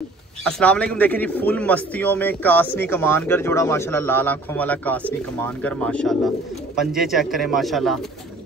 अस्सलाम वालेकुम। देखें जी, फुल मस्तियों में कासनी कमानगर जोड़ा माशाल्लाह, लाल आंखों वाला कासनी कमानगर माशाल्लाह। पंजे चेक करें माशाल्लाह,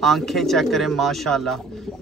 आंखें चेक करें माशाल्लाह,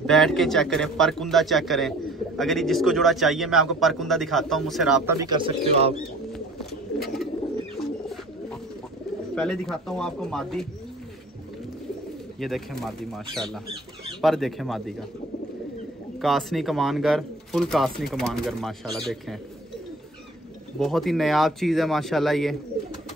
बैठ के चेक करें, परकुंदा चेक करें। अगर ये जिसको जोड़ा चाहिए मैं आपको परकुंदा दिखाता हूँ, मुझसे रब्ता भी कर सकते हो आप। पहले दिखाता हूँ आपको मादी। ये देखें मादी माशाल्लाह, पर देखें मादी का कासनी कमानगर, फुल कासनी कमानगर माशाल्लाह। देखें बहुत ही नायाब चीज़ है माशाल्लाह ये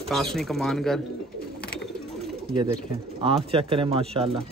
कासनी कमानगर। ये देखें आँख चेक करें माशाल्लाह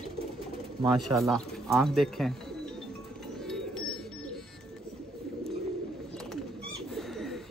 माशाल्लाह, आँख देखें।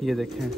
ये देखें।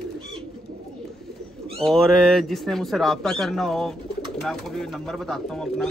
और जिसने मुझसे रब्ता करना हो मैं आपको भी नंबर बताता हूँ अपना।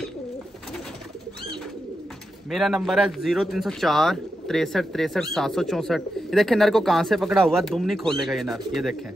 मेरा नंबर है 0304 63 63 764। ये देखें नर को कहाँ से पकड़ा हुआ, दुम नहीं खोलेगा ये नर। ये देखें,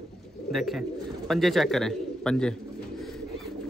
देखें पंजे चेक करें, पंजे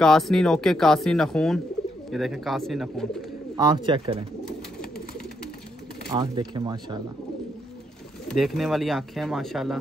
कासनी नोके, कासनी नखून। ये देखें कासनी नखून। आँख चेक करें, आँख देखें माशाल्लाह, देखने वाली आँखें हैं माशाल्लाह।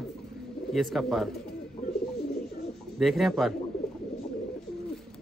ये इसका पर देख रहे हैं, पर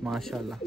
माशाल्लाह।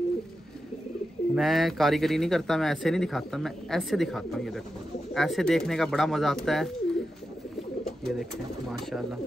मैं कारीगरी नहीं करता, मैं ऐसे नहीं दिखाता, मैं ऐसे दिखाता हूँ। ये देखो ऐसे देखने का बड़ा मज़ा आता है। ये देखें माशाल्लाह,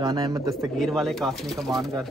राना अहमद दस्तगीर वाले कासनी कमानगर।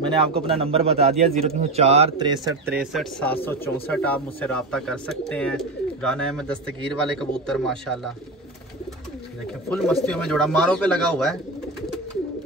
मैंने आपको अपना नंबर बता दिया, 0304 63 63 764। आप मुझसे रब्ता कर सकते हैं। राना अहमद दस्तगीर वाले कबूतर माशाल्लाह। देखें फुल मस्तियों में जोड़ा, मारों पे लगा हुआ है।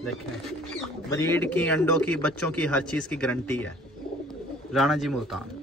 देखें ब्रीड की, अंडों की, बच्चों की, हर चीज़ की गारंटी है। राणा जी मुल्तान।